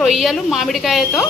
రొయ్యలు మామిడికాయతో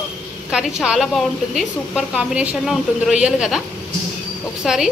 కర్రీ చాలా బాగుంటుంది. సూపర్ కాంబినేషన్లో ఉంటుంది. రొయ్యలు కదా, ఒకసారి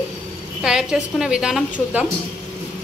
తయారు చేసుకునే విధానం చూద్దాం.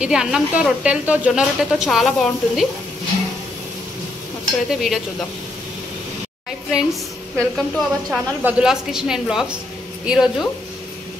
ఇది అన్నంతో, రొట్టెలతో, జొన్న రొట్టెతో చాలా బాగుంటుంది. ఒకసారి అయితే వీడియో చూద్దాం. Hi friends, welcome to our channel Badulas kitchen and blogs. ఈరోజు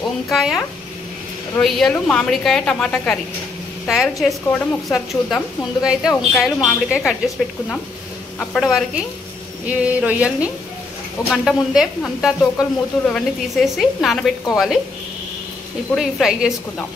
వంకాయ, రొయ్యలు, మామిడికాయ, టమాటా కర్రీ తయారు చేసుకోవడం ఒకసారి చూద్దాం. ముందుగా అయితే వంకాయలు, మామిడికాయ కట్ చేసి పెట్టుకుందాం. అప్పటి వరకు ఈ రొయ్యల్ని ఒక గంట ముందే అంతా తోకలు, మూతులు అవన్నీ తీసేసి నానబెట్టుకోవాలి. ఇప్పుడు ఇవి ఫ్రై చేసుకుందాం.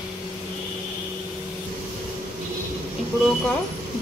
ఇప్పుడు ఒక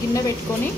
గిన్నె పెట్టుకొని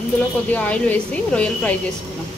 అందులో కొద్దిగా ఆయిల్ వేసి రొయ్యలు ఫ్రై చేసుకుందాం.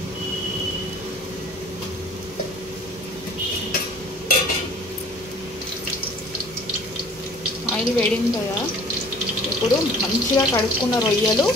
ఆయిల్ వేడింది కదా, ఇప్పుడు మంచిగా కడుక్కున్న రొయ్యలు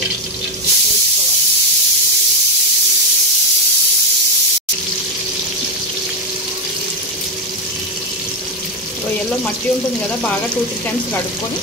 రొయ్యల్లో మట్టి ఉంటుంది కదా, బాగా 2-3 టైమ్స్ కడుక్కొని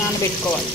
నానబెట్టుకోవాలి.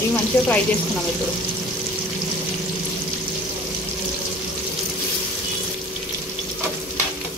ఇవి మంచిగా ఫ్రై చేసుకున్నాం. ఇప్పుడు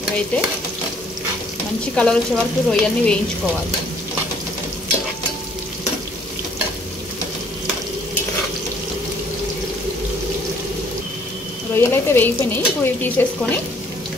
ఇవైతే మంచి కలర్ వచ్చే వరకు రొయ్యల్ని వేయించుకోవాలి. రొయ్యలు అయితే వేగిపోయినాయి. ఇప్పుడు ఇవి తీసేసుకొని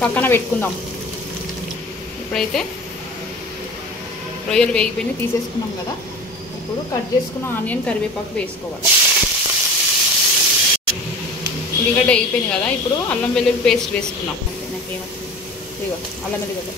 పక్కన పెట్టుకుందాం. ఇప్పుడైతే రొయ్యలు వేగిపోయినాయి, తీసేసుకున్నాం కదా. ఇప్పుడు కట్ చేసుకున్న ఆనియన్, కరివేపాకు వేసుకోవాలి. ఉల్లిగడ్డ వేగిపోయింది కదా, ఇప్పుడు అల్లం వెల్లుల్లి పేస్ట్ వేసుకున్నాం. నాకేమవుతుంది, ఇదిగో అల్లం వెల్లిగడ్డ.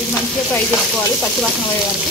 ఇది మంచిగా ఫ్రై చేసుకోవాలి, పచ్చివాసన పోయే వరకు.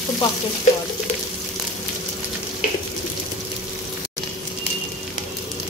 ఇప్పుడు పసుపు వేసుకోవాలి.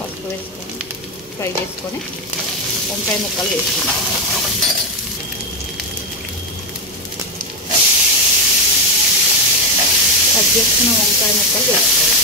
పసుపు వేసుకొని ఫ్రై చేసుకొని వంకాయ ముక్కలు వేసుకున్నాం. కట్ చేసుకున్న వంకాయ ముక్కలు వేసుకోవాలి.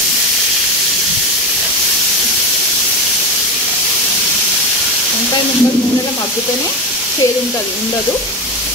వంకాయ ముక్కలు నూనెలో మగ్గితేనే చేదు ఉంటుంది, ఉండదు.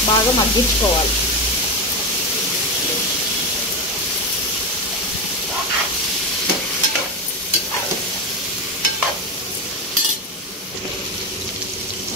బాగా మగ్గించుకోవాలి.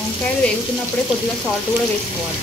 వంకాయలు వేగుతున్నప్పుడే కొద్దిగా సాల్ట్ కూడా వేసుకోవాలి.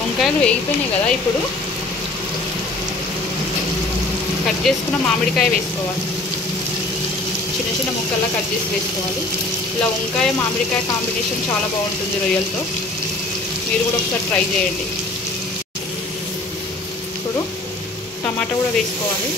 వంకాయలు వేగిపోయినాయి కదా, ఇప్పుడు కట్ చేసుకున్న మామిడికాయ వేసుకోవాలి. చిన్న చిన్న ముక్కల్లా కట్ చేసి వేసుకోవాలి. ఇలా వంకాయ, మామిడికాయ కాంబినేషన్ చాలా బాగుంటుంది రొయ్యలతో. మీరు కూడా ఒకసారి ట్రై చేయండి. ఇప్పుడు టమాటా కూడా వేసుకోవాలి.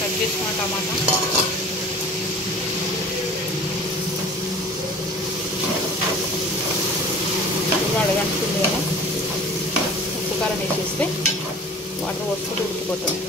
కట్ చేసుకున్న టమాటా, ఇప్పుడు అడగంటుంది కదా, ఉప్పు కారం వేసేస్తే వాటర్ పోసుకుంటూ ఉడికిపోతుంది.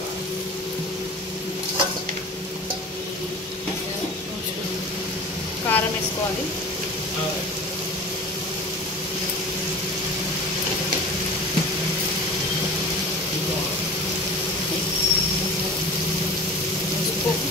కారం వేసుకోవాలి.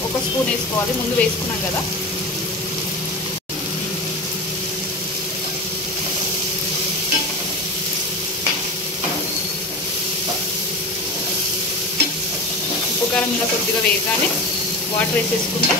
ఒక స్పూన్ వేసుకోవాలి, ముందు వేసుకున్నాం కదా. ఉప్పు కారం ఇలా కొద్దిగా వేయగానే వాటర్ వేసేసుకుంటే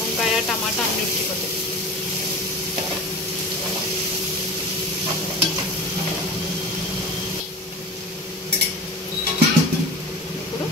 వంకాయ, టమాటా అన్నీ ఉడికిపోతాయి. ఇప్పుడు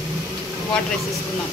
వాటర్ వేసేసుకుందాం.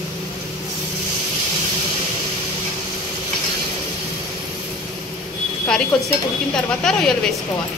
కర్రీ కొద్దిసేపు ఉడికిన తర్వాత రొయ్యలు వేసుకోవాలి.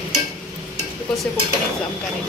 కొద్దిసేపు ఉడికినిద్దాం కర్రీ.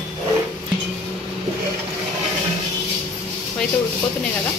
అయితే ఉడికిపోతున్నాయి కదా,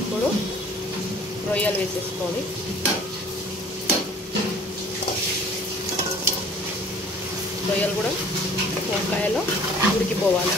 ఇప్పుడు రొయ్యలు వేసేసుకోవాలి. రొయ్యలు కూడా వంకాయలో ఉడికిపోవాలి.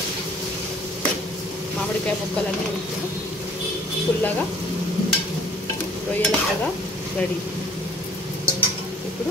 మామిడికాయ ముక్కలన్నీ ఉడికి ఫుల్లగా రొయ్యలు కదా రెడీ. ఇప్పుడు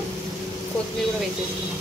కొత్తిమీర కూడా వేసేసుకున్నాం.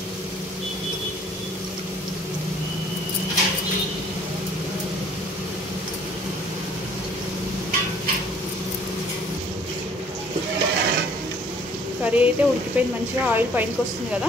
కర్రీ అయితే ఉడికిపోయింది, మంచిగా ఆయిల్ పైనకి వస్తుంది కదా.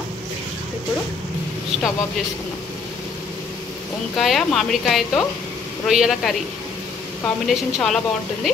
ఇప్పుడు స్టవ్ ఆఫ్ చేసుకుందాం. వంకాయ మామిడికాయతో రొయ్యల కర్రీ కాంబినేషన్ చాలా బాగుంటుంది.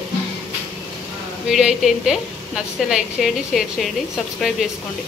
వీడియో అయితే ఇంతే. నచ్చితే లైక్ చేయండి, షేర్ చేయండి, సబ్స్క్రైబ్ చేసుకోండి.